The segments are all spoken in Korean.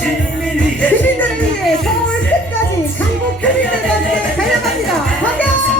시민들을 위해 서울 끝까지 강북 시민들과 함께 달려갑니다. 박영선!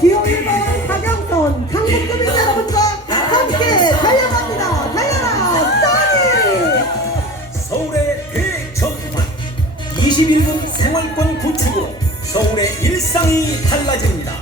기호 1번 박영선 강북 시민 여러분과 함께 달려갑니다. 달려라 써니! 서울의 대전환 21분 생활권 구축으로 서울의 일상이 달라집니다.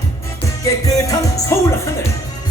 깨끗한 서울 하늘,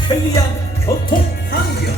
편리한 교통 환경,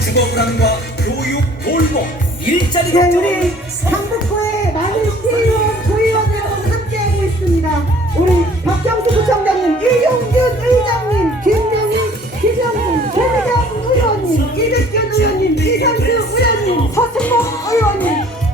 주거불안과 교육 돌봄, 일자리 네, 걱정을 우리 강북구의 많은 시의원, 구의원 여러분 함께하고 있습니다. 우리 박정수 부총장님, 이용균 의장님, 김명희 기자님, 최미경 의원님, 이백균 의원님, 이상수 의원님, 서승목 의원님,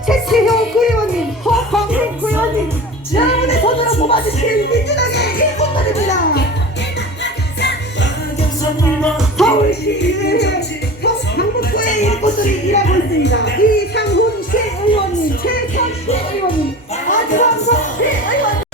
최치효 구의원님, 허광민 구의원님, 여러분의 손으로 뽑아주신 민주당의 일꾼들입니다. 서울시의회 강북구의 일꾼들이 일하고 있습니다. 이상훈 시의원님, 최선 시의원님, 아주왕석 시의원님.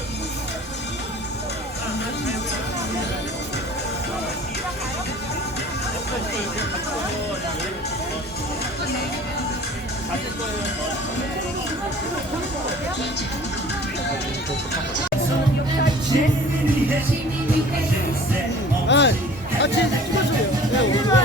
같이 찍어줘요. 네,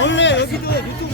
원래 여기도 유튜브.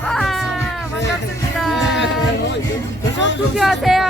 아, 반갑습니다. 저 투표하세요.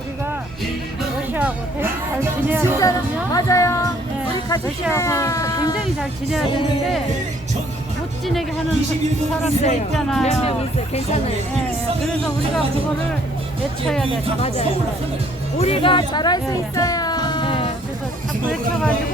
우리가 러시아하고 되게 잘 지내야 되거든요. 맞아요. 네, 러시아하고 굉장히 잘 지내야 되는데 못 지내게 하는 사람들 있잖아요. 몇 명 있어요. 괜찮아요. 네, 그래서 우리가 그거를 외쳐야 돼. 맞아요. 우리가 잘할 수 있어요. 네, 그래서 자꾸 외쳐가지고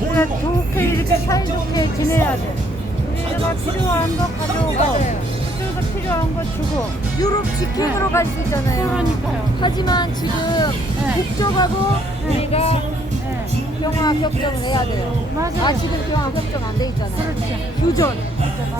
우리가 좋게 이렇게 사이좋게 지내야 돼. 우리가 필요한 거 가져오고 그쪽에서 필요한 거 주고. 유럽 직행으로 갈 수 있잖아요. 그러니까요. 하지만 지금 네. 국적하고 우리가 네. 병화 협정을 해야 돼요. 맞아요. 지금 병화 협정 안 돼 있잖아요. 그렇죠. 휴전.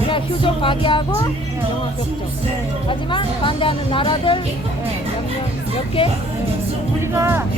그러니까 휴전 파기하고 병화 협정. 하지만 반대하는 나라들 몇 개? 우리가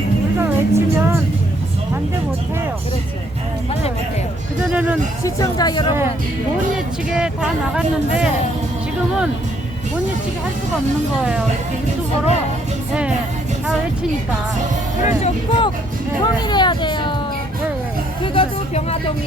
외치면 반대 못해요. 그렇지. 반대 못해요. 그전에는 시청자 여러분. 못 외치게 다 나갔는데 지금은 못 외치게 할 수가 없는 거예요. 이렇게 유튜버로 다 외치니까. 그렇죠. 꼭 동일해야 돼요. 그것도 병화동이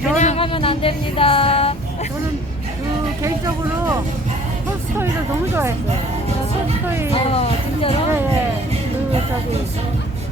그냥 하면 안 됩니다. 저는 개인적으로 톨스토이를 너무 좋아했어요. 톨스토이 진짜로?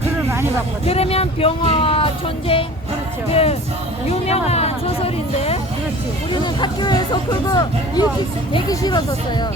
글을 많이 봤거든요. 그러면 병화와 전쟁 그렇죠. 그 유명한 소설인데 그렇지. 우리는 학교에서 그거 읽기 되게 싫었었어요.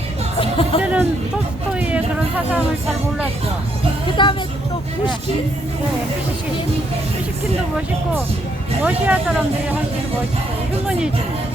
그때는 톨스토이의 그런 사상을 잘 몰랐죠. 그 다음에 또 푸시킨. 푸시킨도 멋있고 러시아 사람들이 하기를 멋있어요. 휴머니즘.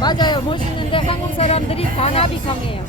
맞아요. 멋있는데 한국 사람들이 단합이 강해요.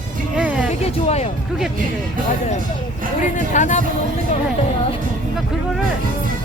그게 좋아요. 그게 필요해요. 맞아요. 우리는 단합은 없는 것 같아요. 그러니까 그거를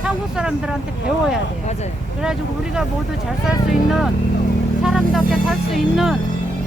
한국 사람들한테 배워야 돼요. 맞아요. 그래가지고 우리가 모두 잘 살 수 있는, 사람답게 살 수 있는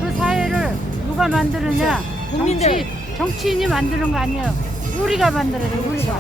그 사회를 누가 만드느냐? 국민들. 정치인이 만드는 거 아니에요. 우리가 만들어야 돼요. 우리가.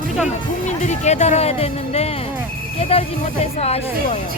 우리가 국민들이 깨달아야 되는데 깨달지 못해서 아쉬워요.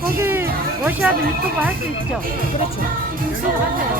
거기 러시아도 유튜브 할 수 있죠. 그렇죠. 유튜브 하세요.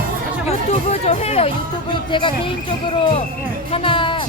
유튜브 저 해요. 유튜브 제가 개인적으로 하나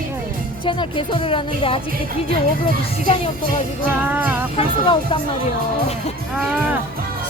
채널 개설을 하는데 아직 그 비디오 업로드 시간이 없어가지고 할 수가 없단 말이에요.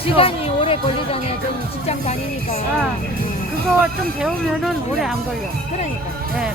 시간이 오래 걸리잖아요. 저는 직장 다니니까. 그거 좀 배우면은 오래 안 걸려. 그러니까.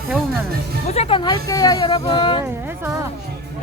배우면은. 무조건 할 거예요, 여러분. 해서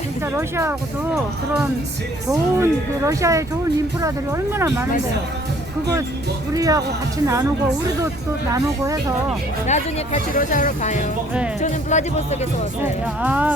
진짜 러시아하고도 그런 좋은, 러시아의 좋은 인프라들이 얼마나 많은데요. 그걸 우리하고 같이 나누고, 우리도 또 나누고 해서. 나중에 같이 러시아로 가요. 네. 저는 블라디보스톡에서 왔어요.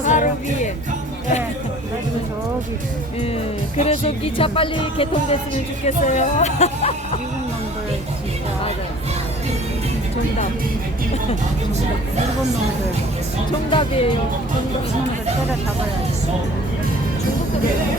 바로 위에. 그리고 저기. 그래서 기차 빨리 개통됐으면 좋겠어요. 미국 놈들 진짜. 맞아요. 정답. 일본 놈들. 정답이에요. 놈들 때려잡아야지. 중국도 그래요.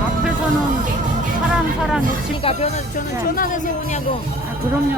앞에서는 사람 외치고. 그러니까 저는 전환해서 오냐고. 그럼요.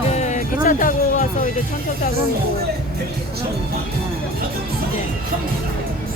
기차 타고 와서 이제 천천 타고 오고.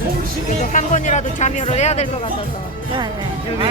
서울시민 한 번이라도 참여를 해야 될 것 같아서. 네.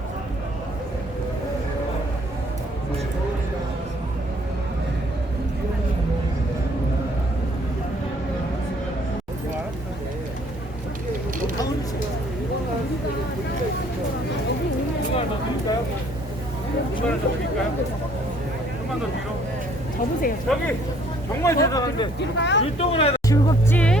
여기 정말 대단한데 율동을 해야 즐겁지?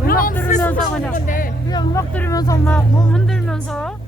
음악 들으면서 그냥 음악 들으면서 막 몸 흔들면서.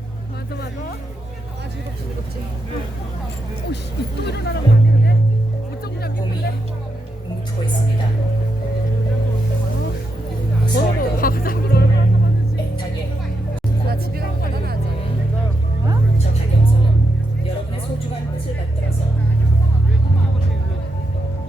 뭉쳐 있습니다. 나 집에 가면 가난하지. 저 박영선은 여러분의 소중한 뜻을 받들어서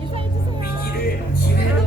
위기를 기회로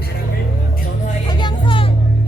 바람을 변화의 박영선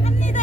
합니다.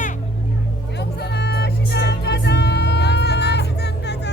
영선아 시장 가자. 영선아 시장 가자.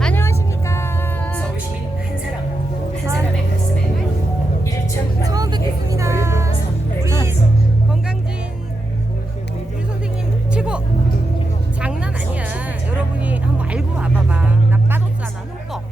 안녕하십니까. 서울 시민 한 사람 한 사람의 가슴에 1천 처음 뵙겠습니다. 우리 건강진 우리 선생님 최고. 장난 아니야. 여러분이 한번 알고 와봐봐. 나 빠졌잖아. 흠뻑.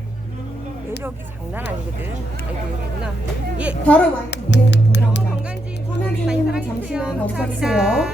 매력이 장난 아니거든. 아이고 여기구나. 예. 바로 마이크 위에 들어옵니다. 건강진 화면주님 잠시만 멈춰주세요.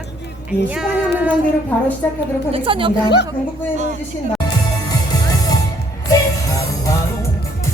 예, 시간이 없는 관계로 바로 시작하도록 하겠습니다. 강북구에 보여주신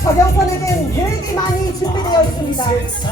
박영선에겐 계획이 많이 준비되어 있습니다.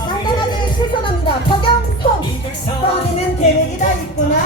당당하게 실천합니다. 박영선! 써니는 계획이 다 있구나.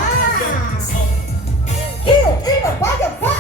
1번 박영선!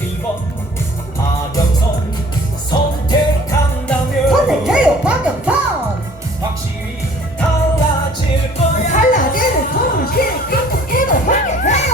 1번 박영선 선택한다면 선택해요 박영선! 확실히 달라질 거야. 달라지는 서울시 강북구를 함께해요.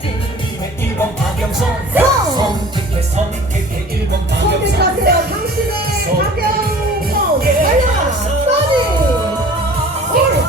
뚫림의 1번 박영선 선! 선택해 1번 박영선 선택하세요 당신의 박영선! 달려라 써니!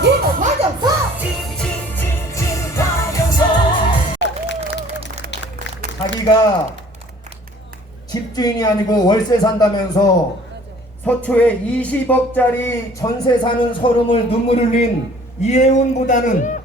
1번 박영선! 찐찐찐찐 박영선. 자기가 집주인이 아니고 월세 산다면서 서초에 20억짜리 전세 사는 서름을 눈물 흘린 이혜훈보다는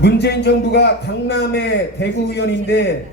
문재인 정부가 강남의 대구의원인데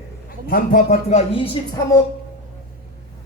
반포 아파트가 23억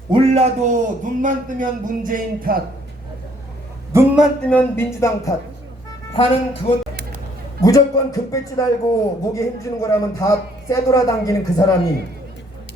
올라도 눈만 뜨면 문재인 탓, 눈만 뜨면 민주당 탓 하는 그것 무조건 금배지 달고 목에 힘주는 거라면 다 쎄돌아 당기는 그 사람이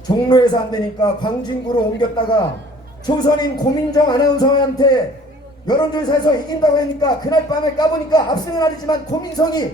종로에서 안 되니까 광진구로 옮겼다가 조선인 고민정 아나운서한테 여론조사에서 이긴다고 하니까 그날 밤에 까보니까 압승은 아니지만 고민정이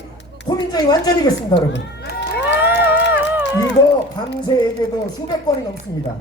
완전히 이겼습니다 여러분. 이거 밤새에게도 수백 건이 넘습니다.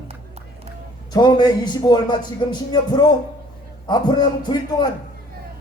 처음에 25얼마, 지금 10몇 프로, 앞으로 남은 9일 동안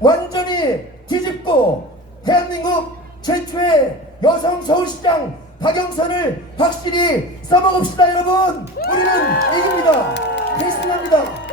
완전히 뒤집고 대한민국 최초의 여성 서울시장 박영선을 확실히 써먹읍시다. 여러분, 우리는 이깁니다. 결심합니다.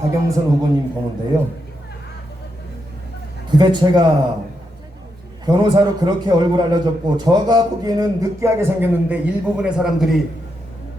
박영선 후보님 보는데요, 도대체가 변호사로 그렇게 얼굴 알려졌고 저가 보기에는 느끼하게 생겼는데 일부분의 사람들이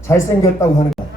잘생겼다고 하는 거야.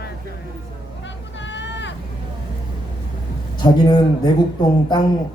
자기는 내곡동 땅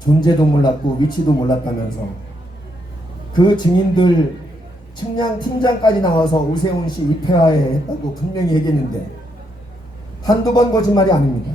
존재도 몰랐고 위치도 몰랐다면서 그 증인들 측량 팀장까지 나와서 우세훈 씨 입회하에 했다고 분명히 얘기했는데 한두 번 거짓말이 아닙니다.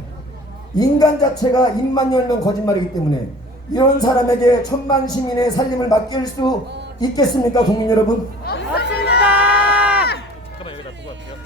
인간 자체가 입만 열면 거짓말이기 때문에 이런 사람에게 천만 시민의 살림을 맡길 수 있겠습니까, 국민 여러분?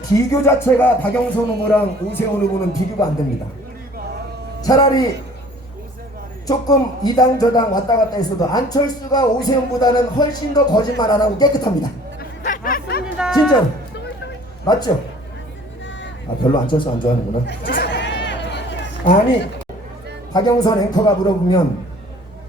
비교 자체가 박영선 후보랑 우세훈 후보는 비교가 안 됩니다. 차라리 조금 이당 저당 왔다 갔다 했어도 안철수가 오세훈보다는 훨씬 더 거짓말 안 하고 깨끗합니다. 맞습니다. 진짜 맞죠? 아, 별로 안철수 안 좋아하는구나. 아니, 박영선 앵커가 물어보면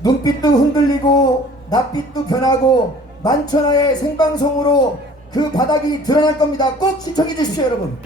눈빛도 흔들리고 낯빛도 변하고 만천하의 생방송으로 그 바닥이 드러날 겁니다. 꼭 시청해 주십시오, 여러분.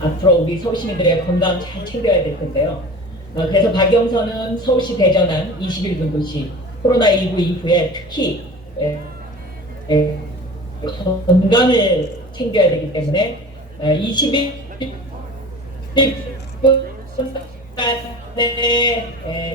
앞으로 우리 서울시민들의 건강 잘 챙겨야 될 텐데요. 그래서 박영선은 서울시 대전안 21분 도시 코로나19 이후에 특히 건강을 챙겨야 되기 때문에 21분간의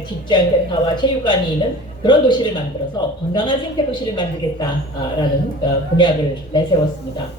직장센터와 체육관이 있는 그런 도시를 만들어서 건강한 생태도시를 만들겠다라는 공약을 내세웠습니다.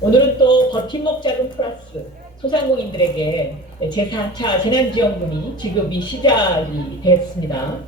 오늘은 또 버팀목 자금 플러스 소상공인들에게 제4차 재난지원금이 지급이 시작이 됐습니다.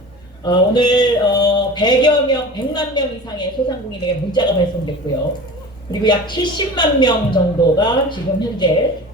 오늘 100만 명 이상의 소상공인에게 문자가 발송됐고요. 그리고 약 70만 명 정도가 지금 현재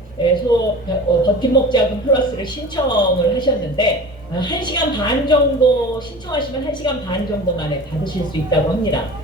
버팀목 자금 플러스를 신청을 하셨는데 1시간 반 정도 신청하시면 1시간 반 정도 만에 받으실 수 있다고 합니다.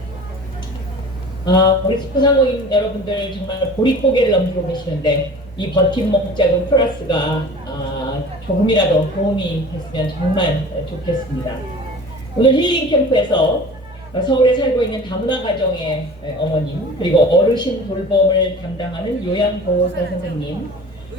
우리 소상공인 여러분들 정말 보릿고개를 넘기고 계시는데 이 버팀목 자금 플러스가 조금이라도 도움이 됐으면 정말 좋겠습니다. 오늘 힐링 캠프에서 서울에 살고 있는 다문화 가정의 어머님, 그리고 어르신 돌봄을 담당하는 요양보호사 선생님,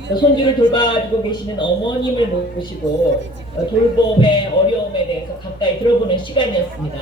또 손주를 돌봐주고 계시는 어머님을 모시고 돌봄의 어려움에 대해서 가까이 들어보는 시간이었습니다.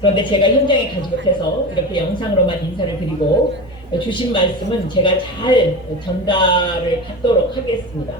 그런데 제가 현장에 가지 못해서 이렇게 영상으로만 인사를 드리고 주신 말씀은 제가 잘 전달을 받도록 하겠습니다.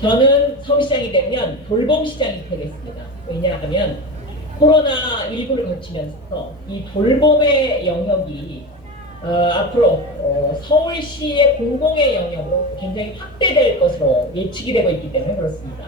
저는 서울시장이 되면 돌봄시장이 되겠습니다. 왜냐하면 코로나19를 거치면서 이 돌봄의 영역이 앞으로 서울시의 공공의 영역으로 굉장히 확대될 것으로 예측이 되고 있기 때문에 그렇습니다.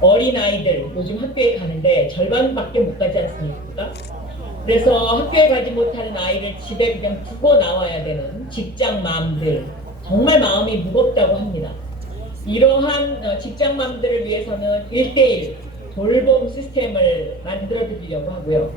어린아이들 요즘 학교에 가는데 절반밖에 못 가지 않습니까? 그래서 학교에 가지 못하는 아이를 집에 그냥 두고 나와야 되는 직장맘들, 정말 마음이 무겁다고 합니다. 이러한 직장맘들을 위해서는 1:1 돌봄 시스템을 만들어 드리려고 하고요.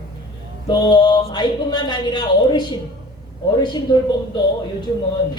또 아이뿐만 아니라 어르신 돌봄도 요즘은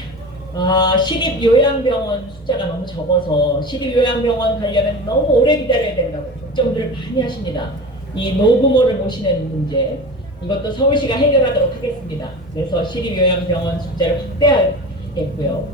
시립 요양병원 숫자가 너무 적어서 시립 요양병원 가려면 너무 오래 기다려야 된다고 걱정들을 많이 하십니다. 이 노부모를 모시는 문제, 이것도 서울시가 해결하도록 하겠습니다. 그래서 시립 요양병원 숫자를 확대하겠고요.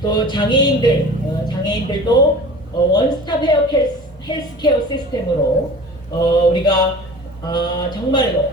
또 장애인들도 원스톱 헬스케어 시스템으로 우리가 정말로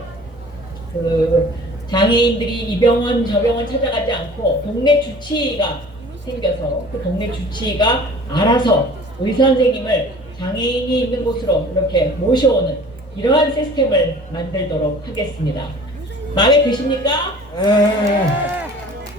그 장애인들이 이 병원 저 병원 찾아가지 않고 동네 주치의가 생겨서 그 동네 주치의가 알아서 의사 선생님을 장애인이 있는 곳으로 이렇게 모셔오는 이러한 시스템을 만들도록 하겠습니다. 마음에 드십니까? 네.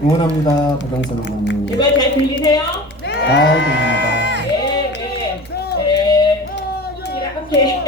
응원합니다, 박영선 후보님. 제 말 잘 들리세요? 잘 들립니다. 네. 이렇게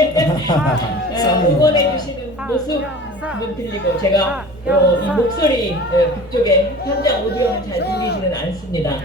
응원해주시는 모습은 들리고 제가 이 목소리 그쪽에 현장 오디오는 잘 들리지는 않습니다.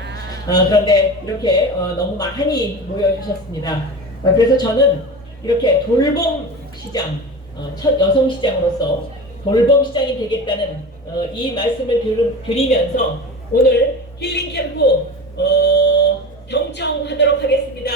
그런데 이렇게 너무 많이 모여주셨습니다. 그래서 저는 이렇게 돌봄 시장, 첫 여성 시장으로서 돌봄 시장이 되겠다는 이 말씀을 드리면서 오늘 힐링 캠프 경청하도록 하겠습니다.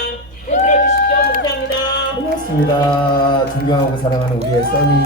잘 들어주십시오. 감사합니다. 고맙습니다. 존경하고 사랑하는 우리의 써니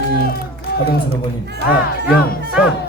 박영선 어머니 박영선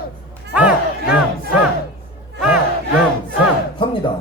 합니다.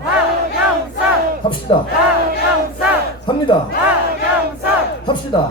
합시다. 합니다. 합시다.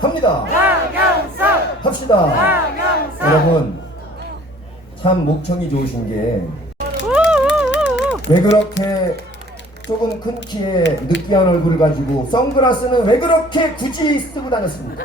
합니다. 합시다. 여러분 참 목청이 좋으신 게 왜 그렇게 조금 큰 키에 느끼한 얼굴을 가지고 선글라스는 왜 그렇게 굳이 쓰고 다녔습니까?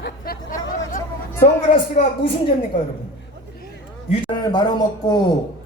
선글라스가 무슨 죄입니까 여러분? 유전을 말아먹고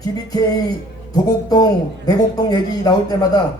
BBK 도곡동 내곡동 얘기 나올 때마다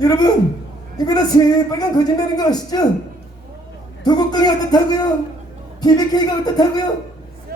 여러분 이거 다 새빨간 거짓말인 거 아시죠? 도곡동이 어떻다고요? BBK가 어떻다고요?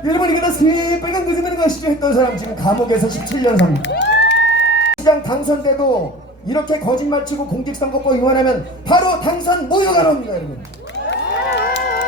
여러분 이거 다 새빨간 거짓말인 거 아시죠? 했던 사람 지금 감옥에서 17년 삽니다. 시장 당선 때도 이렇게 거짓말치고 공직선거법 위반하면 바로 당선 무효가 나옵니다 여러분.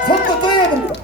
선거 또 해야 됩니다.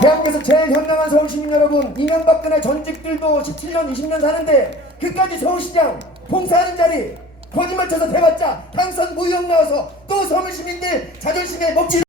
대한민국에서 제일 현명한 서울시민 여러분, 이명박근혜 전직들도 17년 20년 사는데 그까지 서울시장 봉사하는 자리 거짓말쳐서 대봤자 당선 무효 나와서 또 서울시민들 자존심에 먹지.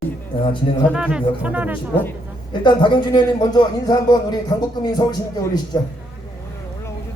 진행을 하도록 하겠습니다. 일단 박영진 의원님 먼저 인사 한번 우리 강북구민 서울시민께 올리시죠.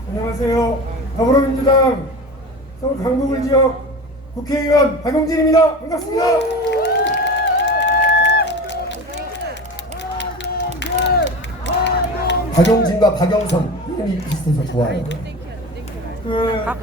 안녕하세요. 더불어민주당 서울 강북을 지역 국회의원 박영진입니다. 반갑습니다. 박영진과 박영선 이름이 비슷해서 좋아요.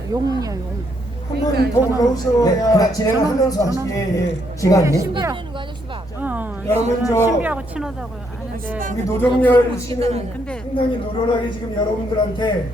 용이야 용. 한 분 더 올라오셔야. 네, 그냥 진행을 하면서 하시게 시간이. 여러분 신비하고 친하다고 하는데 우리 노정열 씨는 상당히 노련하게 지금 여러분들한테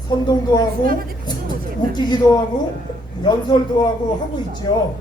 선동도 하고 웃기기도 하고 연설도 하고 있죠.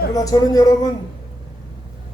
그러니까 저는 여러분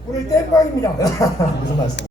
오늘 땜빵입니다. 무슨 말씀?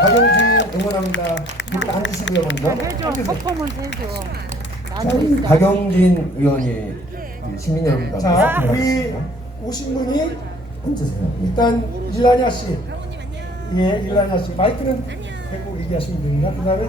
박영진 응원합니다. 일단 앉으시고요 먼저. 해줘 퍼포먼스 해줘. 자, 박영진 의원이 시민 여러분과 자, 우리 오신 분이 앉으세요. 일단 일라냐 씨, 예, 일라냐 씨 마이크는 대고 얘기하시면 됩니다. 그 다음에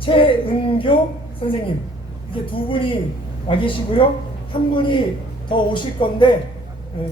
최은교 선생님, 이게 두 분이 와 계시고요. 한 분이 더 오실 건데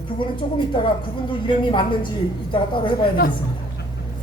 그분은 조금 있다가 그분도 이름이 맞는지 이따가 따로 해봐야 되겠습니다.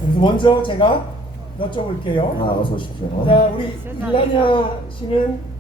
그래서 먼저 제가 여쭤볼게요. 어서 오십시오. 자, 우리 일라냐 씨는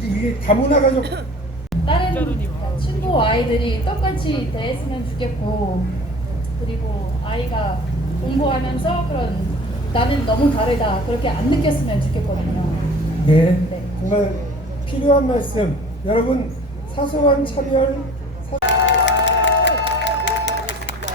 이게 다문화 가족 다른 친구 아이들이 똑같이 대했으면 좋겠고, 그리고 아이가 공부하면서 그런 나는 너무 다르다 그렇게 안 느꼈으면 좋겠거든요. 네, 정말 필요한 말씀. 여러분 사소한 차별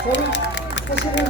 저는 사실은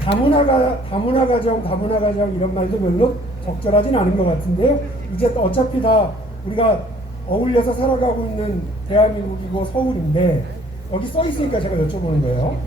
다문화 가정 이런 말도 별로 적절하진 않은 것 같은데요. 이제 어차피 다 우리가 어울려서 살아가고 있는 대한민국이고 서울인데 여기 써 있으니까 제가 여쭤보는 거예요.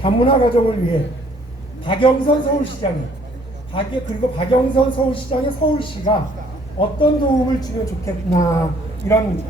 다문화 가정을 위해 박영선 서울시장이 그리고 박영선 서울시장의 서울시가 어떤 도움을 주면 좋겠나 이런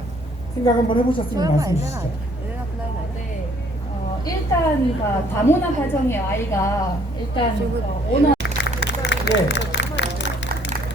생각 한번 해보셨으면 말씀해 주시죠. 네, 일단 다문화 가정의 아이가 일단 오너. 네.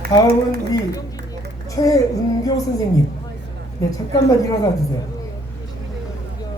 다음은 우리 최은교 선생님. 네, 잠깐만 일어나 주세요.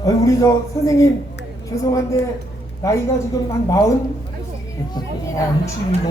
우리 저 선생님 죄송한데 나이가 지금 한 40? 60이고.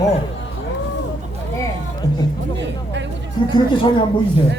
네. 그렇게 전혀 안 보이세요.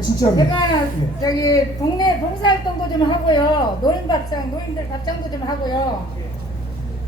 진짜로. 제가 저기 동네 봉사활동도 좀 하고요. 노인들 밥상도 좀 하고요.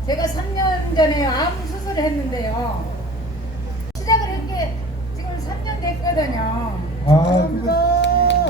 제가 3년 전에 암 수술을 했는데요. 시작을 한 게 지금 3년 됐거든요.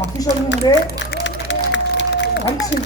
아프셨는데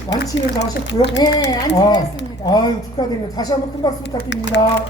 완치는 다 하셨고요? 네, 완치했습니다. 아유, 축하드립니다. 다시 한번 큰 박수 부탁드립니다.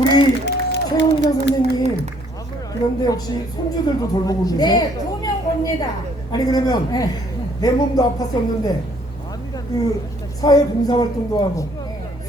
우리 최은경 선생님, 그런데 혹시 손주들도 돌보고 계세요? 네, 2명 봅니다. 아니 그러면 내 몸도 아팠었는데 그 사회 봉사활동도 하고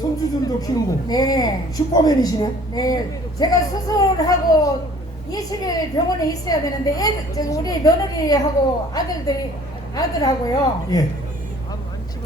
손주들도 키우고 네. 슈퍼맨이시네. 네. 제가 수술하고 20일 병원에 있어야 되는데 우리 며느리하고 아들하고요. 예.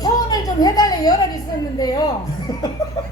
퇴원을 좀 해달래 열흘 있었는데요.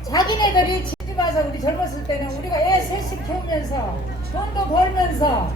자기네들이 집에 와서 우리 젊었을 때는 우리가 애 셋씩 키우면서 돈도 벌면서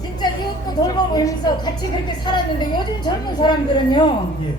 진짜 이웃도 돌보면서 같이 그렇게 살았는데 요즘 젊은 사람들은요. 예.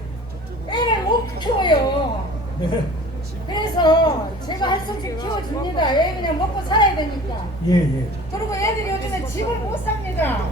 애를 못 키워요. 네. 그래서 제가 할 수 없이 키워줍니다. 애 그냥 먹고 살아야 되니까. 예. 그리고 애들이 요즘에 집을 못 삽니다.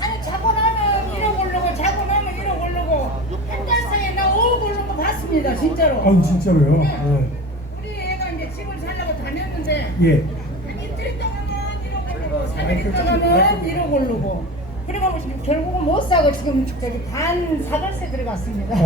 아니 자고 나면 1억 오르고 자고 나면 1억 오르고 한 달 사이에 나 5억 오르는 거 봤습니다. 진짜로. 진짜로요? 네. 우리 애가 이제 집을 살려고 다녔는데 예. 한 이틀 동안은 1억 오르고 3일 동안은 1억 오르고 그리고 결국은 못 사고 지금 저기 반 사글세 들어갔습니다.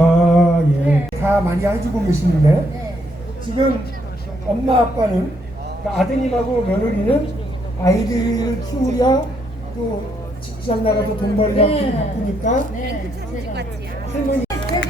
예. 네. 다 많이 해주고 계시는데 네. 지금 엄마 아빠는 그러니까 아드님하고 며느리는 아이들을 키우랴 또 직장 나가서 돈 벌랴 바쁘니까 네. 제가 할머니 저기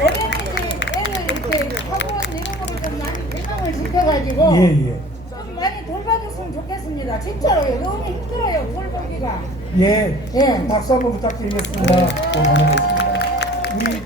어린이집 애들 이렇게 학원 이름으로 좀 많이 대상을 시켜가지고 예. 좀 많이 돌봐줬으면 좋겠습니다. 진짜로요. 너무 힘들어요. 돌보기가. 예. 박수 한번 부탁드리겠습니다. 우리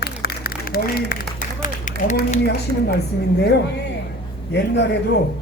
저희 어머님이 하시는 말씀인데요. 옛날에도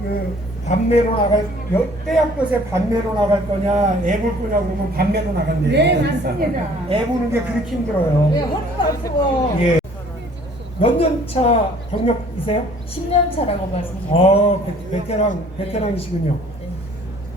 그 밤매로 떼약볕에 밤매로 나갈 거냐 애 볼 거냐고 그러면 밤매로 나간대요. 네, 맞습니다. 애 보는 게 그렇게 힘들어요. 네, 허리도 아프고. 예. 몇 년 차 경력이세요? 10년 차라고 말씀드렸습니다. 베테랑이시군요.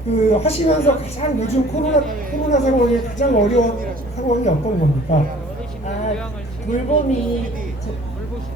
그 하시면서 가장 요즘 코로나 상황에 가장 어려운 상황이 어떤 겁니까? 돌봄이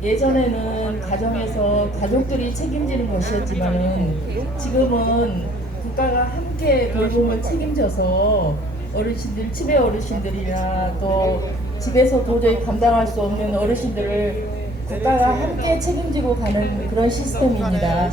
예전에는 가정에서 가족들이 책임지는 것이었지만 지금은 국가가 함께 돌봄을 책임져서 어르신들, 치매 어르신들이나 또 집에서 도저히 감당할 수 없는 어르신들을 국가가 함께 책임지고 가는 그런 시스템입니다.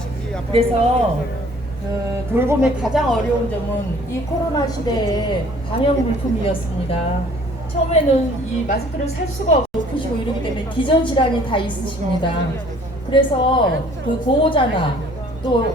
그래서 그 돌봄의 가장 어려운 점은 이 코로나 시대의 방역 물품이었습니다. 처음에는 이 마스크를 살 수가 없으시고 이러기 때문에 기저질환이 다 있으십니다. 그래서 그 보호자나 또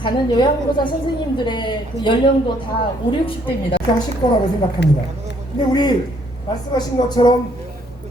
가는 요양보호사 선생님들의 그 연령도 다 5, 60대입니다. 그렇게 하실 거라고 생각합니다. 근데 우리 말씀하신 것처럼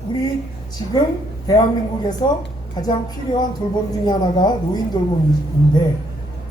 우리 지금 대한민국에서 가장 필요한 돌봄 중에 하나가 노인 돌봄인데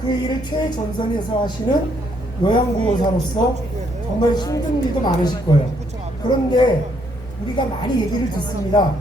그 일을 최전선에서 하시는 요양보호사로서 정말 힘든 일도 많으실 거예요. 그런데 우리가 많이 얘기를 듣습니다.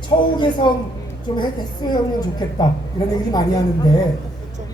처우 개선 좀 했으면 좋겠다 이런 얘기 많이 하는데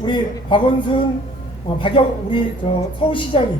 우리 박원순, 우리 서울시장이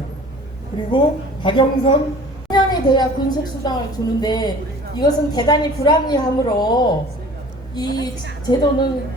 그리고 박영선 10년이 돼야 근속수당을 주는데 이것은 대단히 불합리하므로 이 제도는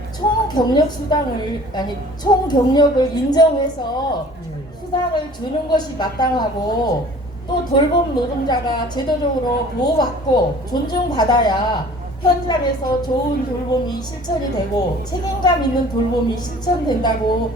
총경력을 인정해서 수당을 주는 것이 마땅하고 또 돌봄 노동자가 제도적으로 보호받고 존중받아야 현장에서 좋은 돌봄이 실천이 되고 책임감 있는 돌봄이 실천된다고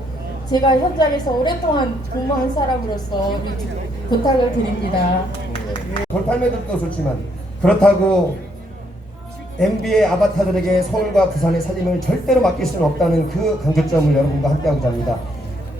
제가 현장에서 오랫동안 근무한 사람으로서 부탁을 드립니다. 돌팔매들도 좋지만 그렇다고 MB의 아바타들에게 서울과 부산의 살림을 절대로 맡길 수는 없다는 그 강조점을 여러분과 함께하고자 합니다.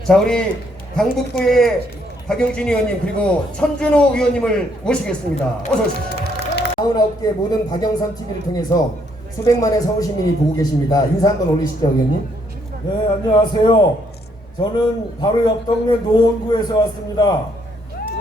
자, 우리 강북구의 박용진 의원님 그리고 천준호 의원님을 모시겠습니다. 어서 오십시오. 49개 모든 박영선 TV를 통해서 수백만의 서울시민이 보고 계십니다. 인사 한번 올리시죠, 의원님. 네, 안녕하세요. 저는 바로 옆 동네 노원구에서 왔습니다.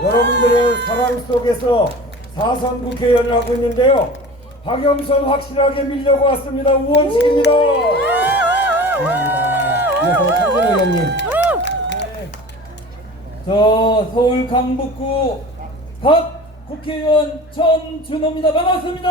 여러분들의 사랑 속에서 4선 국회의원을 하고 있는데요. 박영선 확실하게 밀려고 왔습니다. 우원식입니다. 이어서 천준호 의원님. 저 서울 강북구 박 국회의원 천준호입니다. 반갑습니다.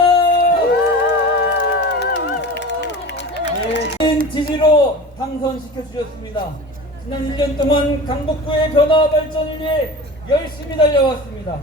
네, 지지로 당선시켜 주셨습니다. 지난 1년 동안 강북구의 변화 발전을 위해 열심히 달려왔습니다.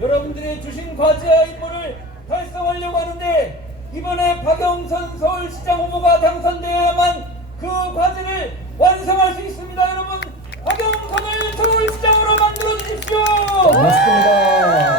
여러분들이 주신 과제와 임무를 달성하려고 하는데 이번에 박영선 서울시장 후보가 당선되어야만 그 과제를 완성할 수 있습니다. 여러분, 박영선을 서울시장으로 만들어 주십시오. 고맙습니다.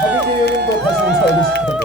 박용진 의원님도 다시 인사해 주실 텐데.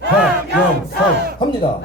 박영선 합니다.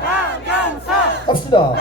반갑습니다.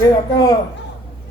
예, 아까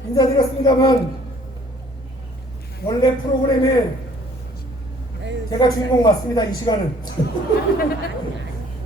인사드렸습니다만 원래 프로그램에 제가 주인공 맞습니다. 이 시간은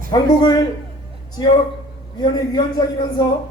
강북을 지역위원회 위원장이면서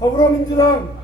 더불어민주당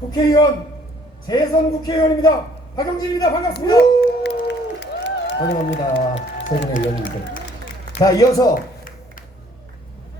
국회의원 재선 국회의원입니다. 박영진입니다. 반갑습니다. 환영합니다. 세분의 의원님들. 자, 이어서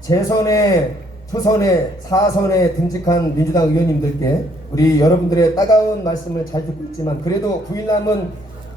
재선에, 초선에, 4선에 등직한 민주당 의원님들께 우리 여러분들의 따가운 말씀을 잘 듣고 있지만 그래도 9일 남은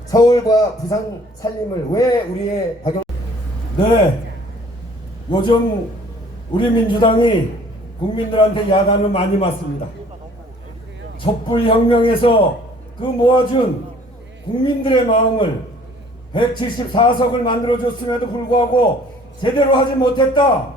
서울과 부산 살림을 왜 우리의 네, 요즘 우리 민주당이 국민들한테 야단을 많이 맞습니다. 촛불혁명에서 그 모아준 국민들의 마음을 174석을 만들어줬음에도 불구하고 제대로 하지 못했다.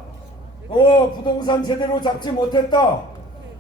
부동산 제대로 잡지 못했다.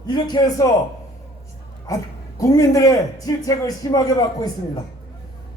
이렇게 해서 국민들의 질책을 심하게 받고 있습니다.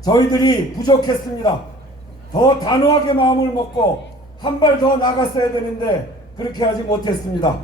저희들이 부족했습니다. 더 단호하게 마음을 먹고 한 발 더 나갔어야 되는데 그렇게 하지 못했습니다.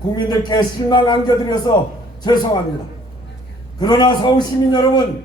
국민들께 실망 안겨드려서 죄송합니다. 그러나 서울 시민 여러분,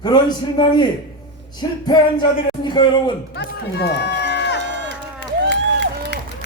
그런 실망이 실패한 자들입니까 여러분? 맞습니다.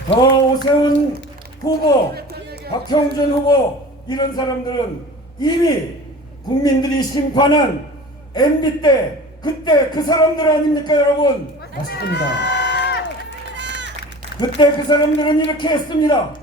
저 오세훈 후보, 박형준 후보 이런 사람들은 이미 국민들이 심판한 MB 때 그때 그 사람들 아닙니까 여러분? 맞습니다. 그때 그 사람들은 이렇게 했습니다.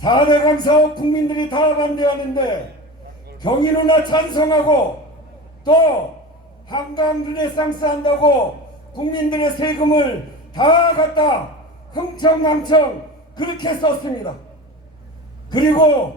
4대강 사업 국민들이 다 반대하는데 경인우나 찬성하고 또 한강 르네상스 한다고 국민들의 세금을 다 갖다 흥청망청 그렇게 썼습니다. 그리고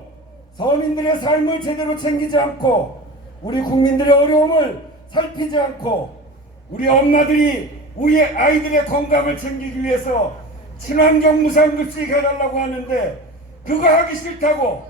서민들의 삶을 제대로 챙기지 않고 우리 국민들의 어려움을 살피지 않고 우리 엄마들이 우리 아이들의 건강을 챙기기 위해서 친환경 무상급식 해달라고 하는데 그거 하기 싫다고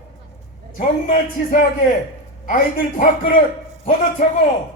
정말 치사하게 아이들 밥그릇 걷어차고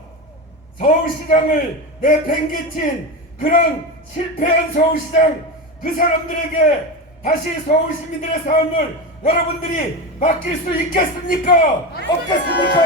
서울시장을 내팽개친 그런 실패한 서울시장 그 사람들에게 다시 서울시민들의 삶을 여러분들이 맡길 수 있겠습니까? 없겠습니까?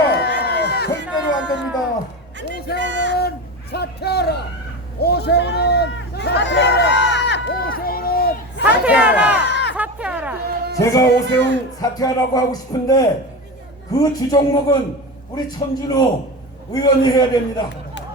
절대로 안 됩니다. 오세훈은 사퇴하라. 오세훈은 사퇴하라. 오세훈은 사퇴하라. 제가 오세훈 사퇴하라고 하고 싶은데 그 주종목은 우리 천준호 의원이 해야 됩니다.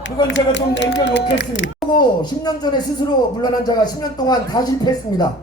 그건 제가 좀 남겨놓겠습니다. 10년 전에 스스로 물러난 자가 10년 동안 다 실패했습니다.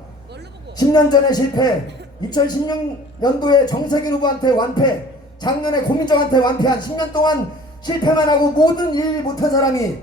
10년 전에 실패, 2016년도에 정세균 후보한테 완패, 작년에 고민정한테 완패한 10년 동안 실패만 하고 모든 일 못한 사람이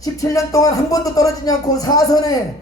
17년 동안 한 번도 떨어지지 않고 4선에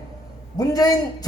문재인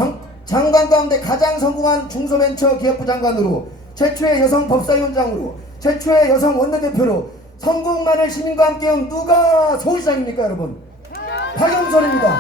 장관 가운데 가장 성공한 중소벤처기업부 장관으로 최초의 여성 법사위원장으로 최초의 여성 원내대표로 성공만을 시민과 함께한 누가 서울시장입니까 여러분? 박영선입니다.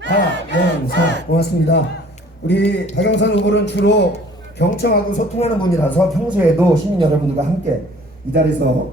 박영선 고맙습니다. 우리 박영선 후보는 주로 경청하고 소통하는 분이라서 평소에도 시민 여러분들과 함께 이 자리에서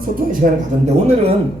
소통의 시간을 가졌는데 오늘은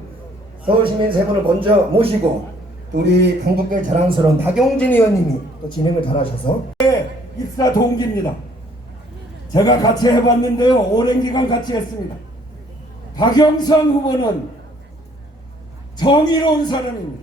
서울시민 세 분을 먼저 모시고 또 우리 강북교회 자랑스러운 박용진 의원님이 또 진행을 잘하셔서 입사 동기입니다. 제가 같이 해봤는데요. 오랜 기간 같이 했습니다. 박영선 후보는 정의로운 사람입니다.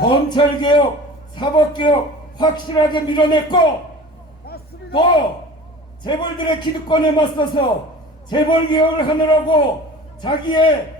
검찰개혁, 사법개혁 확실하게 밀어냈고 또 재벌들의 기득권에 맞서서 재벌개혁을 하느라고 자기의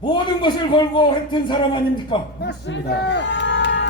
모든 것을 걸고 했던 사람 아닙니까? 맞습니다.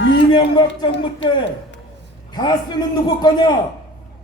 이명박 정부 때 다 쓰는 누구 거냐?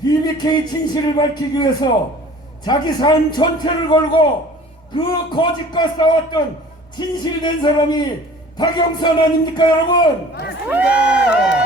BBK 진실을 밝히기 위해서 자기 삶 전체를 걸고 그 거짓과 싸웠던 진실된 사람이 박영선 아닙니까 여러분? 맞습니다.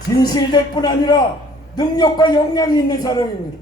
진실될 뿐 아니라 능력과 역량이 있는 사람입니다.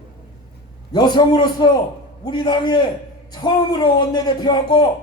여성으로서 우리 당에 처음으로 원내대표하고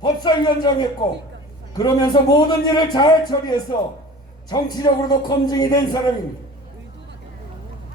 법사위원장 했고 그러면서 모든 일을 잘 처리해서 정치적으로도 검증이 된 사람입니다.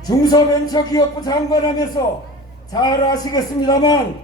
중소벤처기업부 장관하면서 잘 아시겠습니다만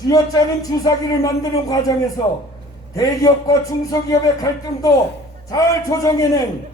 쥐어짜는 주사기를 만드는 과정에서 대기업과 중소기업의 갈등도 잘 조정해낸,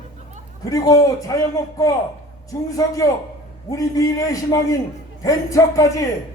그리고 자영업과 중소기업, 우리 미래의 희망인 벤처까지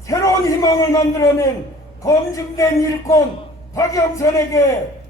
새로운 희망을 만들어낸 검증된 일꾼 박영선에게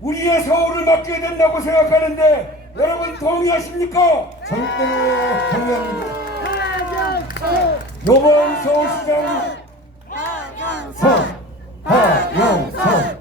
우리의 서울을 맡겨야 된다고 생각하는데 여러분 동의하십니까? 절대로 동의합니다. 요번 서울시장 박영선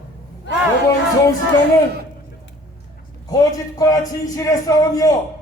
이번 서울시장은 거짓과 진실의 싸움이요,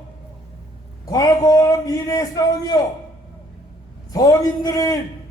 과거와 미래의 싸움이요, 서민들을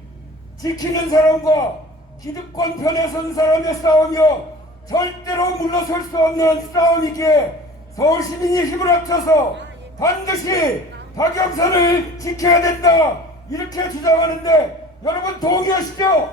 지키는 사람과 기득권 편에 선 사람의 싸움이요, 절대로 물러설 수 없는 싸움이기에 서울 시민이 힘을 합쳐서 반드시 박영선을 지켜야 된다, 이렇게 주장하는데 여러분 동의하시죠?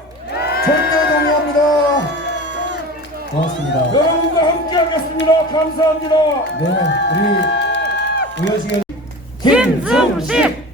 절대 동의합니다. 고맙습니다. 여러분과 함께 하겠습니다. 감사합니다. 네, 우리 의원실 김승식!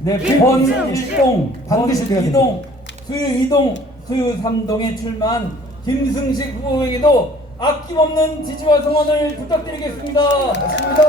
네, 번 1동, 반드시 돼야 2동, 수유 2동, 수유 3동에 출마한 김승식 후보에게도 아낌없는 지지와 성원을 부탁드리겠습니다. 맞습니다.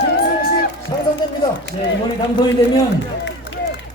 김승식 당선됩니다. 네, 이번에 당선이 되면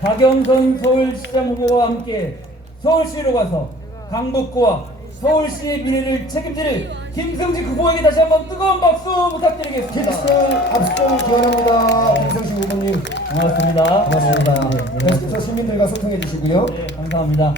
박영선 서울시장 후보와 함께 서울시로 가서 강북구와 서울시의 미래를 책임질 김승식 후보에게 다시 한번 뜨거운 박수 부탁드리겠습니다. 깁슨 압수를 기원합니다. 김승식 후보님. 고맙습니다. 고맙습니다. 네, 계속해서 시민들과 소통해 주시고요. 네, 감사합니다.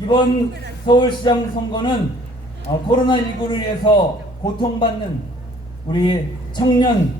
이번 서울시장 선거는 코로나19로 인해서 고통받는 우리 청년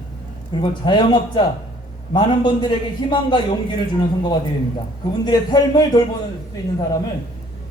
그리고 자영업자 많은 분들에게 희망과 용기를 주는 선거가 되어야 그분들의 삶을 돌볼 수 있는 사람을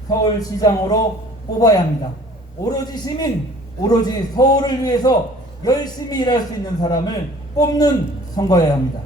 서울시장으로 뽑아야 합니다. 오로지 시민, 오로지 서울을 위해서 열심히 일할 수 있는 사람을 뽑는 선거여야 합니다.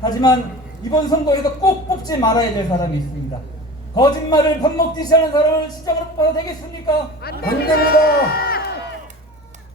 하지만 이번 선거에서 꼭 뽑지 말아야 될 사람이 있습니다. 거짓말을 밥 먹듯이 하는 사람을 시장으로 뽑아도 되겠습니까? 안 됩니다.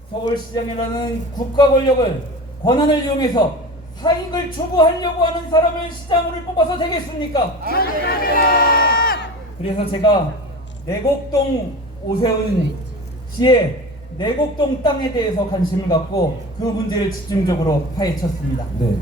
서울시장이라는 국가 권력을, 권한을 이용해서 사익을 추구하려고 하는 사람을 시장으로 뽑아서 되겠습니까? 그래서 제가 내곡동 오세훈 씨의 내곡동 땅에 대해서 관심을 갖고 그 문제를 집중적으로 파헤쳤습니다. 네.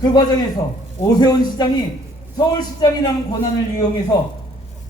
그 과정에서 오세훈 시장이 서울시장이라는 권한을 이용해서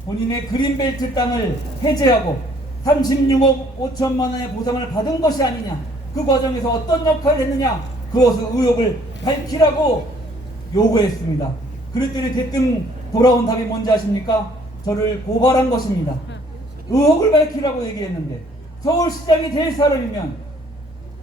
본인의 그린벨트 땅을 해제하고 36억 5천만 원의 보상을 받은 것이 아니냐, 그 과정에서 어떤 역할을 했느냐, 그것을 의혹을 밝히라고 요구했습니다. 그랬더니 대뜸 돌아온 답이 뭔지 아십니까? 저를 고발한 것입니다. 의혹을 밝히라고 얘기했는데 서울시장이 될 사람이면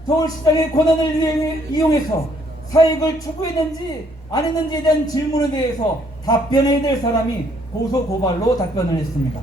서울시장의 권한을 이용해서 사익을 추구했는지 안 했는지에 대한 질문에 대해서 답변해야 될 사람이 고소고발로 답변을 했습니다.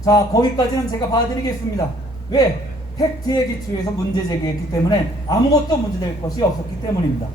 자, 거기까지는 제가 봐드리겠습니다. 왜? 팩트에 기초해서 문제 제기했기 때문에 아무것도 문제될 것이 없었기 때문입니다.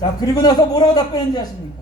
자, 그리고 나서 뭐라고 답변했는지 아십니까?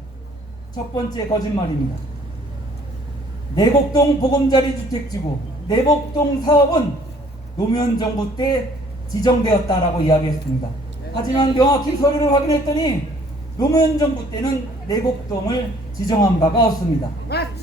첫 번째 거짓말입니다. 내곡동 보금자리 주택지구 내곡동 사업은 노무현 정부 때 지정되었다라고 이야기했습니다. 하지만 명확히 서류를 확인했더니 노무현 정부 때는 내곡동을 지정한 바가 없습니다.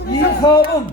이 사업은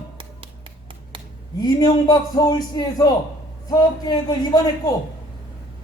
이명박 서울시에서 사업계획을 위반했고,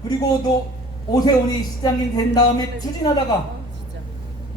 그리고 오세훈이 시장이 된 다음에 추진하다가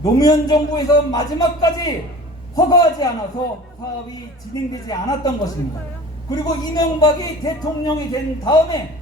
노무현 정부에서 마지막까지 허가하지 않아서 사업이 진행되지 않았던 것입니다. 그리고 이명박이 대통령이 된 다음에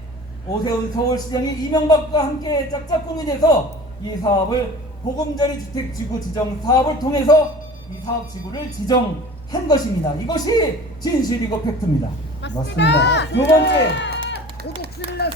오세훈 서울시장이 이명박과 함께 짝짝꿍이 돼서 이 사업을 보금자리 주택지구 지정 사업을 통해서 이 사업지구를 지정한 것입니다. 이것이 진실이고 팩트입니다. 맞습니다. 두 번째,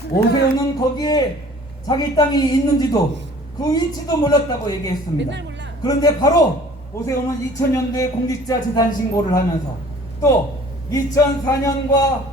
오세훈은 거기에 자기 땅이 있는지도 그 위치도 몰랐다고 얘기했습니다. 그런데 바로 오세훈은 2000년도에 공직자 재산 신고를 하면서 또 2004년과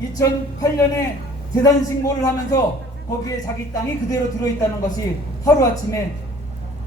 2008년에 재산 신고를 하면서 거기에 자기 땅이 그대로 들어있다는 것이 하루아침에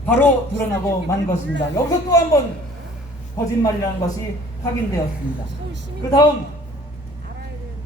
바로 드러나고 만 것입니다. 여기서 또 한 번 거짓말이라는 것이 확인되었습니다. 그 다음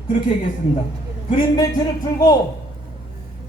그렇게 얘기했습니다. 그린벨트를 풀고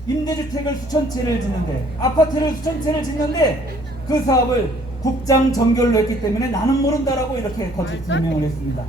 임대주택을 수천 채를 짓는데, 아파트를 수천 채를 짓는데 그 사업을 국장 정결로 했기 때문에 나는 모른다라고 이렇게 거짓 설명을 했습니다.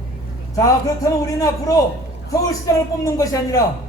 자, 그렇다면 우리는 앞으로 서울시장을 뽑는 것이 아니라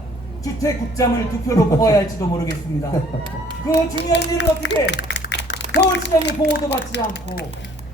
주택국장을 투표로 뽑아야 할지도 모르겠습니다. 그 중요한 일을 어떻게 서울시장의 보호도 받지 않고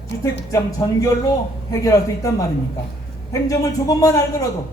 주택국장 전결로 해결할 수 있단 말입니까? 행정을 조금만 알더라도,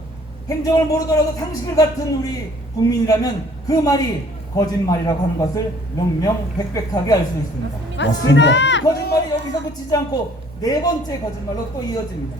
행정을 모르더라도 상식을 갖춘 우리 국민이라면 그 말이 거짓말이라고 하는 것을 명명백백하게 알 수 있습니다. 맞습니다. 그 거짓말이 여기서 그치지 않고 네 번째 거짓말로 또 이어집니다.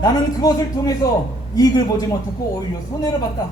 나는 그것을 통해서 이익을 보지 못했고 오히려 손해를 봤다.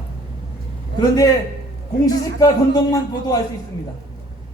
그런데 공시지가 변동만 보도 알 수 있습니다.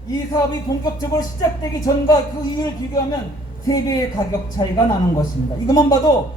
이 사업이 본격적으로 시작되기 전과 그 이익을 비교하면 3배의 가격 차이가 나는 것입니다. 이것만 봐도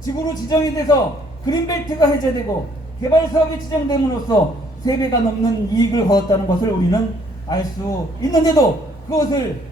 지구로 지정이 돼서 그린벨트가 해제되고 개발 사업이 지정됨으로써 3배가 넘는 이익을 거뒀다는 것을 우리는 알 수 있는데도 그것을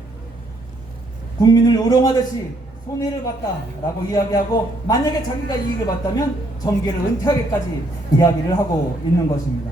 국민을 우롱하듯이 손해를 봤다라고 이야기하고 만약에 자기가 이익을 봤다면 정계를 은퇴하게까지 이야기를 하고 있는 것입니다.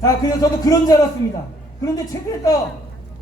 자, 그래서 저도 그런 줄 알았습니다. 그런데 최근에 또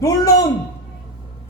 놀라운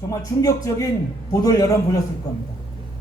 정말 충격적인 보도를 여러 번 보셨을 겁니다.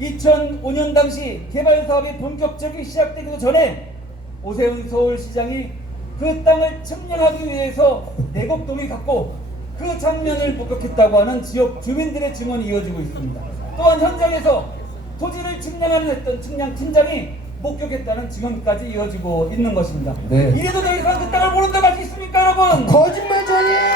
2005년 당시 개발 사업이 본격적으로 시작되기도 전에 오세훈 서울시장이 그 땅을 측량하기 위해서 내곡동에 갔고 그 장면을 목격했다고 하는 지역 주민들의 증언이 이어지고 있습니다. 또한 현장에서 토지를 측량하는 했던 측량팀장이 목격했다는 증언까지 이어지고 있는 것입니다. 네. 이래도 저희가 그 땅을 모른다고 할 수 있습니까, 여러분? 거짓말쟁이!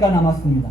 가 남았습니다.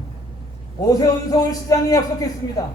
오세훈 서울시장이 약속했습니다.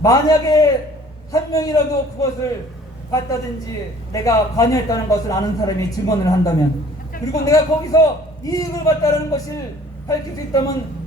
만약에 한 명이라도 그것을 봤다든지 내가 관여했다는 것을 아는 사람이 증언을 한다면, 그리고 내가 거기서 이익을 봤다는 것을 밝힐 수 있다면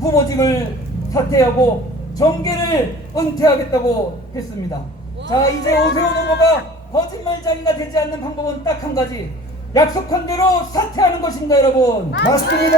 후보직을 사퇴하고 정계를 은퇴하겠다고 했습니다. 자, 이제 오세훈 후보가 거짓말쟁이가 되지 않는 방법은 딱 한 가지, 약속한 대로 사퇴하는 것입니다, 여러분. 맞습니다.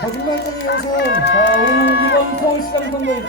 거짓말쟁이 오세훈. 자, 우리는 이번 서울시장 선거에서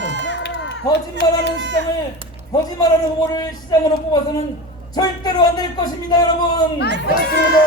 거짓말하는 시장을, 거짓말하는 후보를 시장으로 뽑아서는 절대로 안 될 것입니다, 여러분. 맞습니다.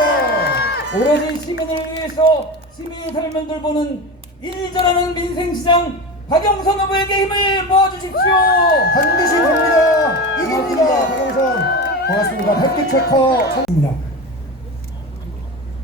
오로지 시민을 위해서 시민의 삶을 돌보는 일전하는 민생시장 박영선 후보에게 힘을 모아주십시오. 반드시 됩니다. 이깁니다. 박영선. 고맙습니다. 햇빛 체커.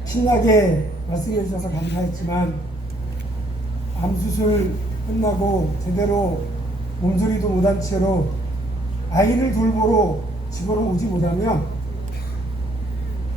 신나게 말씀해 주셔서 감사했지만 암수술 끝나고 제대로 몸조리도 못한 채로 아이를 돌보러 집으로 오지 못하면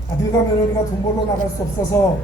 아들과 며느리가 돈 벌러 나갈 수 없어서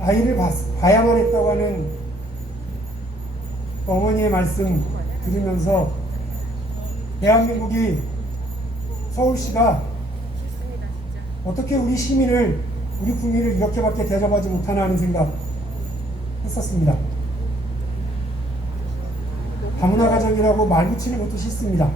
아이를 봐야만 했다고 하는 어머니의 말씀 들으면서 대한민국이 서울시가 어떻게 우리 시민을, 우리 국민을 이렇게밖에 대접하지 못하나 하는 생각 했었습니다. 다문화 가정이라고 말 붙이는 것도 싫습니다.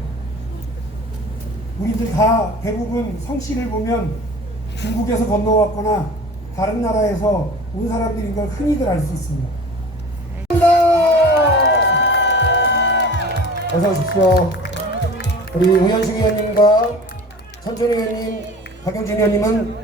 우리들 다 대부분 성씨를 보면 중국에서 건너왔거나 다른 나라에서 온 사람들인 걸 흔히들 알 수 있습니다. 어서 오십시오. 우리 우현식 의원님과 천천희 의원님, 박용진 의원님은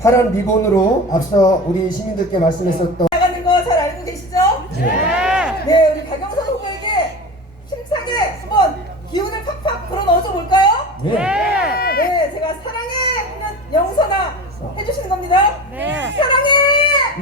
파란 리본으로 앞서 우리 시민들께 말씀했었던 나가는 거 잘 알고 계시죠? 네, 우리 박영선 후보에게 힘차게 한번 기운을 팍팍 불어 넣어줘 볼까요? 네, 제가 사랑해 하면 영선아 해주시는 겁니다. 사랑해!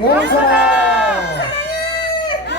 영선아! 사랑해!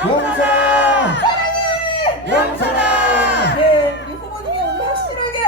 영선아! 사랑해! 영선아! 네, 우리 후보님이 오늘 확실하게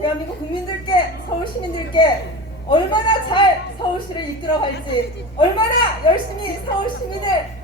대한민국 국민들께, 서울 시민들께 얼마나 잘 서울시를 이끌어갈지, 얼마나 열심히 서울 시민을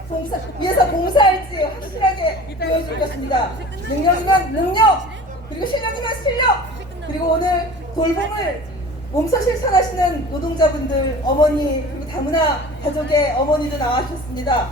위해서 봉사할지 확실하게 보여줄 것입니다. 능력이면 능력, 그리고 실력이면 실력, 그리고 오늘 돌봄을 몸소 실천하시는 노동자분들, 어머니, 그리고 다문화 가족의 어머니도 나와주셨습니다.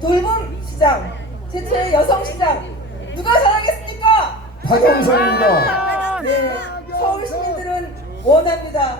돌봄 시장, 제철의 여성 시장, 누가 잘하겠습니까? 박영선입니다. 네, 서울 시민들은 원합니다.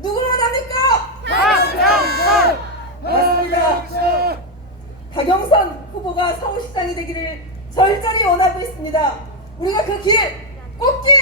누구 원합니까? 맞습니다. 박영선 후보가 서울시장이 되기를 절절히 원하고 있습니다. 우리가 그 길, 꽃길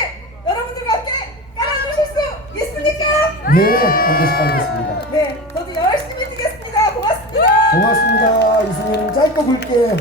여러분들과 함께 깔아주실 수 있습니까? 네, 알겠습니다. 네, 저도 열심히 뛰겠습니다. 고맙습니다. 고맙습니다. 이승님 짧고 굵게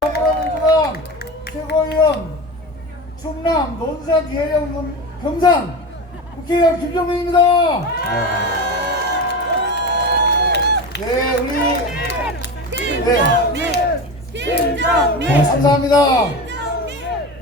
더불어민주당 최고위원 충남 논산 기회령 금산 국회의원 김종민입니다. 네, 우리 감사합니다.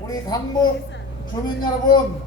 우리 강북 주민 여러분,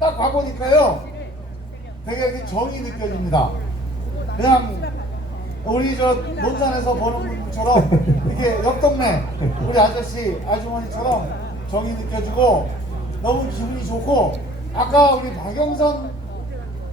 딱 와보니까요, 되게 이렇게 정이 느껴집니다. 그냥 우리 저 논산에서 보는 분처럼 이렇게 옆 동네 우리 아저씨 아주머니처럼 정이 느껴지고 너무 기분이 좋고, 아까 우리 박영선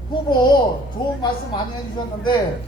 후보 좋은 말씀 많이 해주셨는데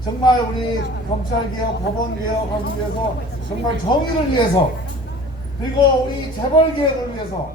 정말 우리 검찰개혁, 법원개혁하기 위해서 정말 정의를 위해서, 그리고 우리 재벌개혁을 위해서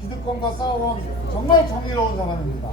기득권과 싸워온 정말 정의로운 사람입니다.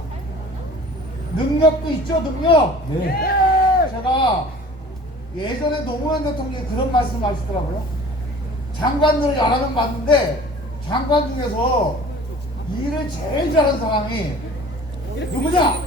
능력도 있죠, 능력. 제가 예전에 노무현 대통령이 그런 말씀 하시더라고요. 장관들을 여러 명 봤는데 장관 중에서 일을 제일 잘한 사람이 누구냐?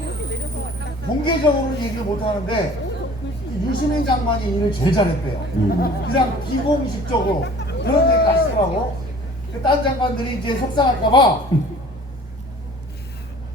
공개적으로 얘기를 못하는데 유시민 장관이 일을 제일 잘했대요. 그냥 비공식적으로 그런 얘기를 하시더라고. 딴 장관들이 이제 속상할까봐.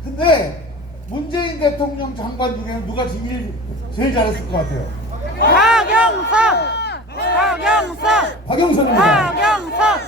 근데 문재인 대통령 장관 중에는 누가 일 제일 잘했을 것 같아요? 박영선입니다.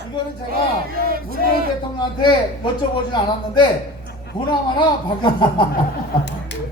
이거는 제가 문재인 대통령한테 여쭤보진 않았는데 보나마나 박영선입니다.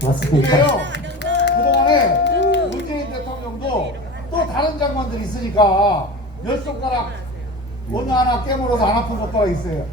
맞습니다. 이게요, 그동안에 문재인 대통령도 또 다른 장관들이 있으니까 열 손가락 어느 하나 깨물어서 안 아픈 것도가 있어요.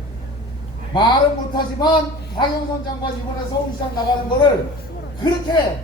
말은 못하지만 박영선 장관 이번에 서울시장 나가는 거를 그렇게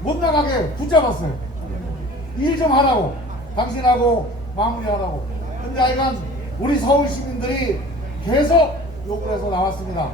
못 나가게 붙잡았어요. 일 좀 하라고, 당신하고 마무리하라고. 근데 하여간 우리 서울 시민들이 계속 요구를 해서 나왔습니다.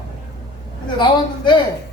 근데 나왔는데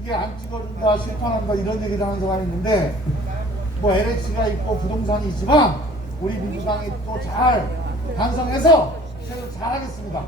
이게 안 찍어준다, 실탄한다 이런 얘기를 하는 사람이 있는데, 뭐 LH가 있고 부동산이 있지만 우리 민주당이 또 잘 반성해서 계속 잘하겠습니다.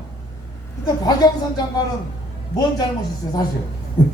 근데 박영선 장관은 뭔 잘못이 있어요, 사실?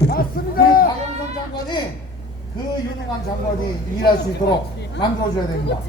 맞습니다. 우리 박영선 장관이 그 유능한 장관이 일할 수 있도록 만들어줘야 됩니다.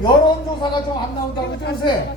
여론조사가 좀 안 나온다고 그러죠, 요새?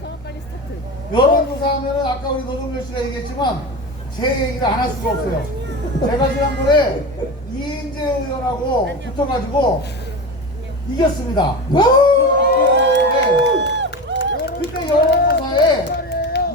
여론조사 하면은 아까 우리 노동열 씨가 얘기했지만 제 얘기를 안 할 수가 없어요. 제가 지난번에 이인재 의원하고 붙어가지고 이겼습니다. 그때 여론조사에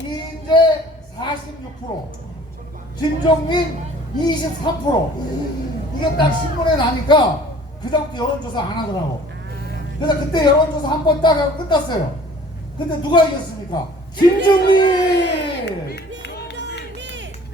이인재 46%, 김종민 23%. 이게 딱 신문에 나니까 그다음부터 여론조사 안 하더라고. 그래서 그때 여론조사 한 번 딱 하고 끝났어요. 근데 누가 이겼습니까? 김종민!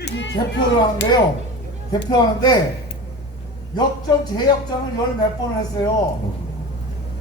이 개표를 하는데요. 개표하는데 역전, 재역전을 열 몇 번을 했어요.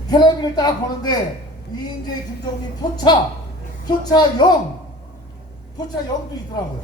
텔레비를 딱 보는데 이인재, 김종민 표차 0! 표차 0도 있더라고요.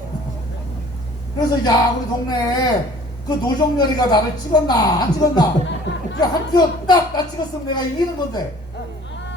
그래서 야, 우리 동네에 그 노정렬이가 나를 찍었나 안 찍었나, 그 한 표 딱 나 찍었으면 내가 이기는 건데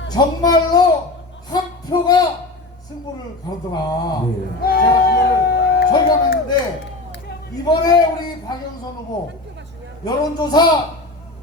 정말로 한 표가 승부를 가르더라. 제가 그걸 절감했는데, 이번에 우리 박영선 후보 여론조사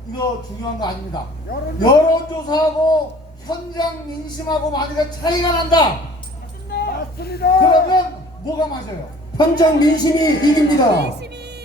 이거 중요한 거 아닙니다. 여론조사하고 현장 민심하고 만약에 차이가 난다, 맞습니다. 그러면 뭐가 맞아요? 현장 민심이 이깁니다.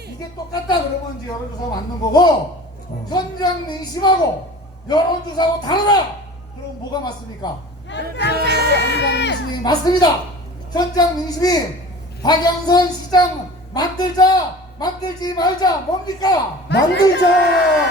이게 똑같다 그러면 이제 여론조사가 맞는 거고, 현장 민심하고 여론조사하고 다르다 그럼 뭐가 맞습니까? 현장 민심이 맞습니다. 현장 민심이 박영선 시장 만들자, 만들지 말자, 뭡니까? 만들자,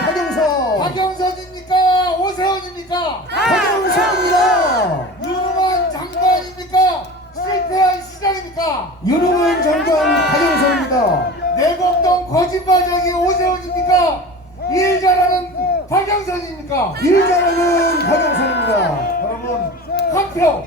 박영선. 박영선입니까? 오세훈입니까? 박영선입니다. 유능한 장관입니까? 실패한 시장입니까? 유능한 장관 박영선입니다. 내곡동 거짓말쟁이 오세훈입니까? 일 잘하는 박영선입니까? 일 잘하는 박영선입니다. 여러분, 한 표,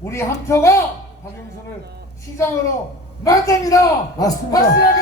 우리 한 표가 박영선을 시장으로 만듭니다. 맞습니다. 확실하게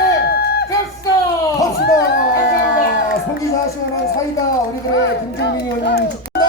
갑시다. 갑시다. 감사합니다. 성기사 시원한 사이다 우리들의 김종민 의원님 축하합니다.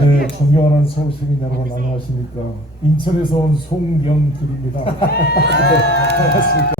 네, 존경하는 서울시민 여러분 안녕하십니까. 인천에서 온 송경길입니다. 반갑습니다.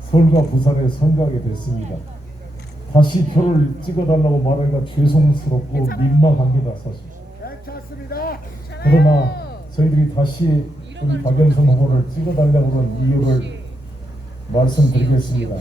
서울과 부산에 선거하게 됐습니다. 다시 표를 찍어달라고 말하기가 죄송스럽고 민망합니다, 사실. 괜찮습니다. 그러나 저희들이 다시 우리 박영선 후보를 찍어달라고 하는 이유를 말씀드리겠습니다.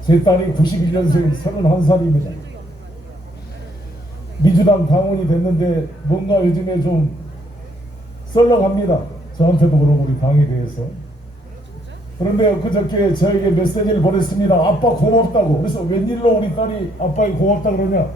제 딸이 91년생 31살입니다. 민주당 당원이 됐는데 뭔가 요즘에 좀 썰렁합니다. 저한테도 그러고 우리 당에 대해서. 그런데 그저께 저에게 메시지를 보냈습니다. 아빠 고맙다고. 그래서 웬일로 우리 딸이 아빠에 고맙다 그러냐.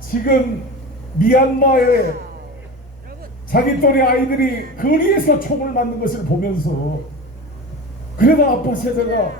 지금 미얀마에 자기 또래 아이들이 거리에서 총을 맞는 것을 보면서 그래도 아빠 세대가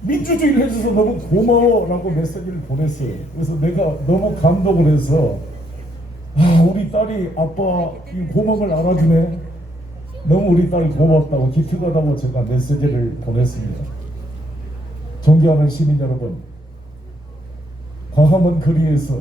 민주주의를 해줘서 너무 고마워라고 메시지를 보냈어요. 그래서 내가 너무 감동을 해서 우리 딸이 아빠 이 고마움을 알아주네. 너무 우리 딸이 고맙다고 기특하다고 제가 메시지를 보냈습니다. 존경하는 시민 여러분, 광화문 거리에서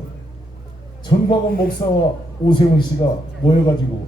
전광훈 목사와 오세훈 씨가 모여가지고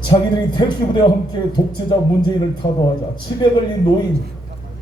자기들이 택시부대와 함께 독재자 문재인을 타도하자, 치매 걸린 노인,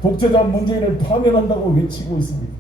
독재자 문재인을 파면한다고 외치고 있습니다.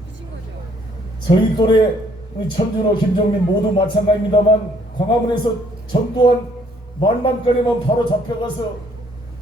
저희 또래 우리 천준호, 김종민 모두 마찬가지입니다만 광화문에서 전두환 말만 꺼내면 바로 잡혀가서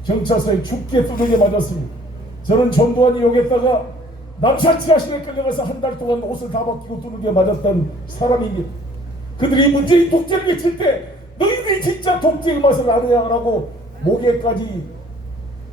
경찰서에 죽게 두들겨 맞았습니다. 저는 전두환이 여기다가 남사치하신에 끌려가서 한 달 동안 옷을 다 벗기고 두들겨 맞았던 사람입니다. 그들이 문재인 독재를 외칠 때 너희들이 진짜 독재의 맛을 아느냐라고 목에까지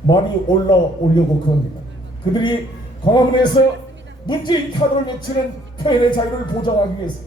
말이 올라오려고 그럽니다. 그들이 광화문에서 문재인 탄원을 외치는 표현의 자유를 보장하기 위해서,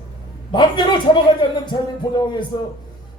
마음대로 잡아가지 않는 자유를 보장하기 위해서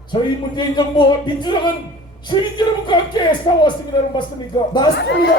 저희 문재인 정부와 민주당은 시민 여러분과 함께 싸워왔습니다. 맞습니까? 맞습니다.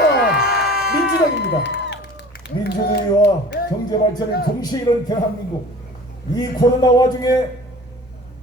민주당입니다. 민주주의와 경제 발전을 동시에 이룬 대한민국, 이 코로나 와중에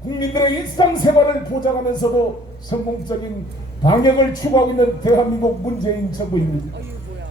국민들의 일상생활을 보장하면서도 성공적인 방역을 추구하고 있는 대한민국 문재인 정부입니다.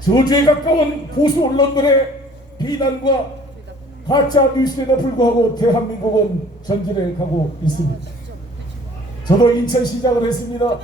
저주에 가까운 보수 언론들의 비난과 가짜 뉴스에도 불구하고 대한민국은 전진해 가고 있습니다. 저도 인천시장을 했습니다.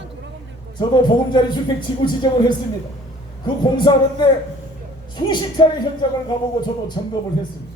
저도 보금자리 주택 지구 지정을 했습니다. 그 공사하는데 수십 차례 현장을 가보고 저도 점검을 했습니다.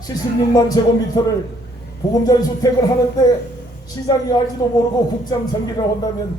76만 제곱미터를 보금자리 주택을 하는데 시장이 알지도 모르고 국장 전기를 한다면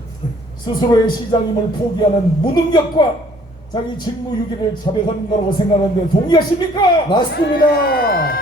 스스로의 시장임을 포기하는 무능력과 자기 직무유기를 자백하는 거라고 생각하는데 동의하십니까? 맞습니다.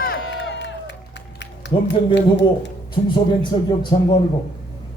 검증된 후보 중소벤처기업 장관으로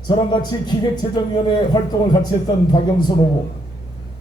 저랑 같이 기획재정위원회 활동을 같이 했던 박영선 후보,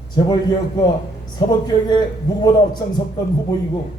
재벌개혁과 사법개혁에 누구보다 앞장섰던 후보이고,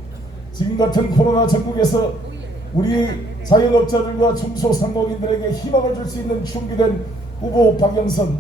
지금 같은 코로나 전국에서 우리 자영업자들과 중소상공인들에게 희망을 줄 수 있는 준비된 후보 박영선,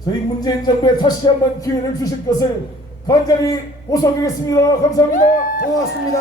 저희 문재인 정부에 다시 한번 기회를 주실 것을 간절히 호소하겠습니다. 감사합니다. 고맙습니다.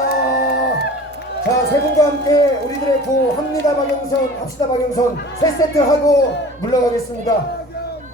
자, 세 분과 함께 우리들의 구 합니다 박영선, 합시다 박영선 세 세트 하고 물러가겠습니다.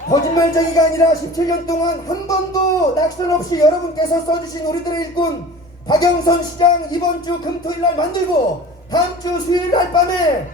거짓말쟁이가 아니라 17년 동안 한 번도 낙선 없이 여러분께서 써주신 우리들의 일꾼 박영선 시장 이번 주 금토일 날 만들고 다음 주 수요일 날 밤에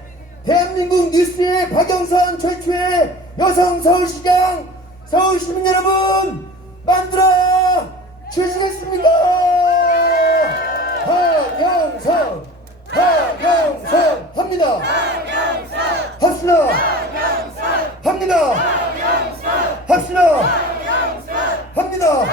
대한민국 뉴스의 박영선 최초의 여성 서울시장, 서울시민 여러분 만들어 주시겠습니다. 박영선, 박영선 합니다. 합시다. 합니다. 합시다. 합니다.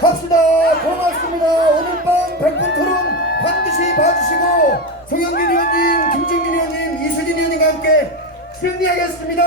합시다. 고맙습니다. 오늘 밤 100분 토론 반드시 봐주시고 송영길 의원님, 김정민 의원님, 이수진 의원님과 함께 승리하겠습니다.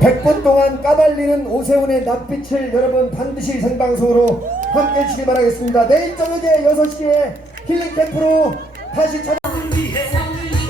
100분 동안 까발리는 오세훈의 낯빛을 여러분 반드시 생방송으로 함께 해주시기 바라겠습니다. 내일 저녁에 6시에 힐링캠프로 다시 찾아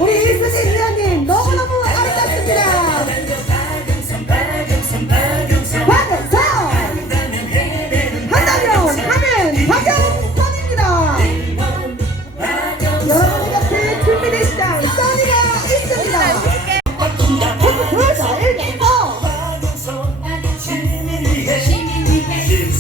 우리 이수진 의원님 너무너무 아름답습니다. 박영선 한다면 하는 박영선입니다. 여러분 곁에 준비되시다 써니가 있습니다.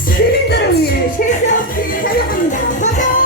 시민들을 위해 실세 없이 달려갑니다. 박영선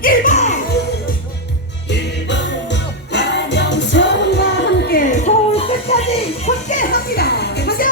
1번 여러분과 함께 서울 끝까지 함께합니다. 박영선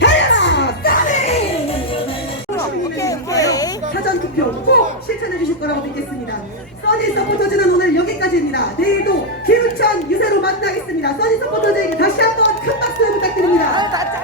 달려라 하겠습니다. 내일도 기운찬 유세로 만나겠습니다. 써니 서포터즈에게 다시 한번 큰 박수 부탁드립니다.